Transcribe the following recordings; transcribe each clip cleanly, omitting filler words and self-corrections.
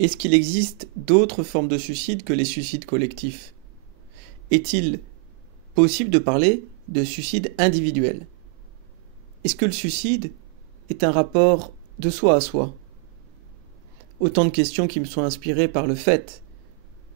Est-ce qu'il existe d'autres formes de suicide que les suicides collectifs? Est-il possible de parler de suicide individuel? Est-ce que le suicide est un rapport de soi à soi? Autant de questions qui me sont inspirées par le fait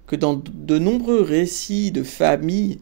que dans de nombreux récits de famille,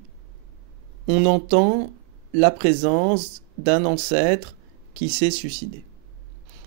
on entend la présence d'un ancêtre qui s'est suicidé.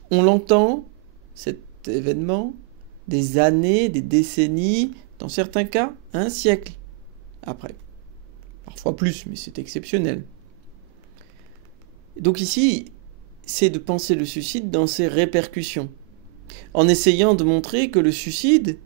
On l'entend, cet événement, des années, des décennies, dans certains cas, un siècle après. Parfois plus, mais c'est exceptionnel. Donc ici, c'est de penser le suicide dans ses répercussions, en essayant de montrer que le suicide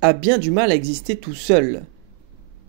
a bien du mal à exister tout seul,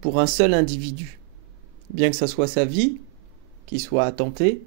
pour un seul individu. Bien que ça soit sa vie, qui soit attentée,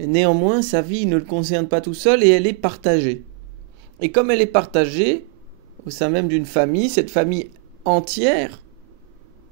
néanmoins sa vie ne le concerne pas tout seul et elle est partagée. Et comme elle est partagée, au sein même d'une famille, cette famille entière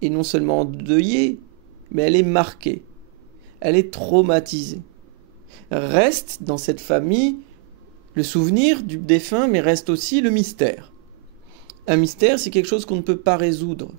est non seulement endeuillée, mais elle est marquée, elle est traumatisée. Reste dans cette famille le souvenir du défunt, mais reste aussi le mystère. Un mystère, c'est quelque chose qu'on ne peut pas résoudre.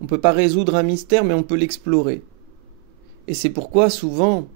On ne peut pas résoudre un mystère, mais on peut l'explorer. Et c'est pourquoi souvent,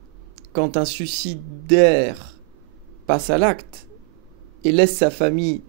quand un suicidaire passe à l'acte et laisse sa famille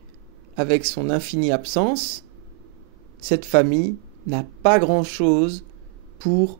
avec son infinie absence, cette famille n'a pas grand-chose pour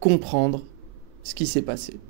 comprendre ce qui s'est passé.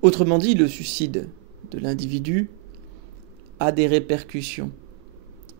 Autrement dit, le suicide de l'individu a des répercussions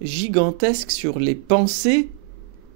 gigantesques sur les pensées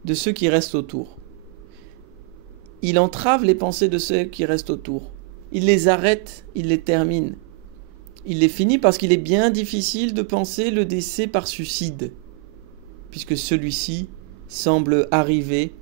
de ceux qui restent autour. Il entrave les pensées de ceux qui restent autour. Il les arrête, il les termine. Il les finit parce qu'il est bien difficile de penser le décès par suicide, puisque celui-ci semble arriver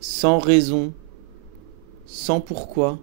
sans raison, sans pourquoi.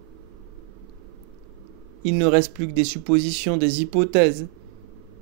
Il ne reste plus que des suppositions, des hypothèses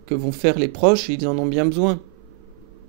que vont faire les proches, et ils en ont bien besoin.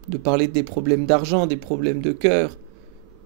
De parler des problèmes d'argent, des problèmes de cœur,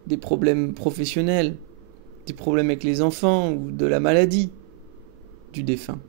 des problèmes professionnels, des problèmes avec les enfants ou de la maladie du défunt.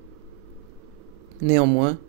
Néanmoins,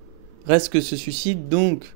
reste que ce suicide donc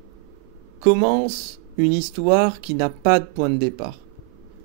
commence une histoire qui n'a pas de point de départ.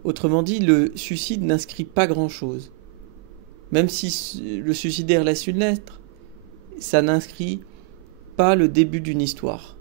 Autrement dit, le suicide n'inscrit pas grand-chose. Même si le suicidaire laisse une lettre, ça n'inscrit pas le début d'une histoire.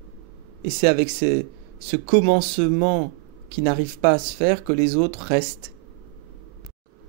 Et c'est avec ce commencement qui n'arrive pas à se faire que les autres restent.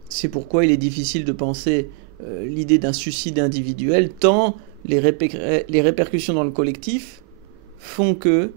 C'est pourquoi il est difficile de penser l'idée d'un suicide individuel, tant les répercussions dans le collectif font que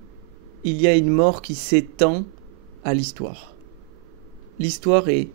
il y a une mort qui s'étend à l'histoire. L'histoire est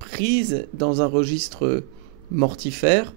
prise dans un registre mortifère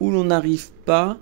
où l'on n'arrive pas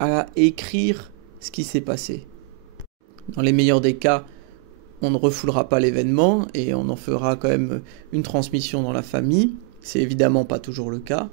à écrire ce qui s'est passé. Dans les meilleurs des cas, on ne refoulera pas l'événement et on en fera quand même une transmission dans la famille. C'est évidemment pas toujours le cas.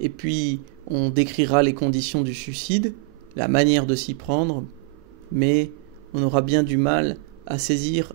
Et puis, on décrira les conditions du suicide, la manière de s'y prendre, mais on aura bien du mal à saisir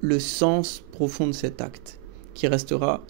le sens profond de cet acte, qui restera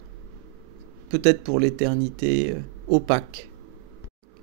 peut-être pour l'éternité opaque.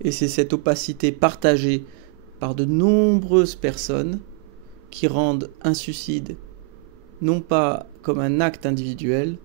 Et c'est cette opacité partagée par de nombreuses personnes qui rendent un suicide non pas comme un acte individuel,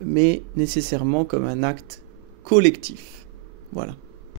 mais nécessairement comme un acte collectif. Voilà.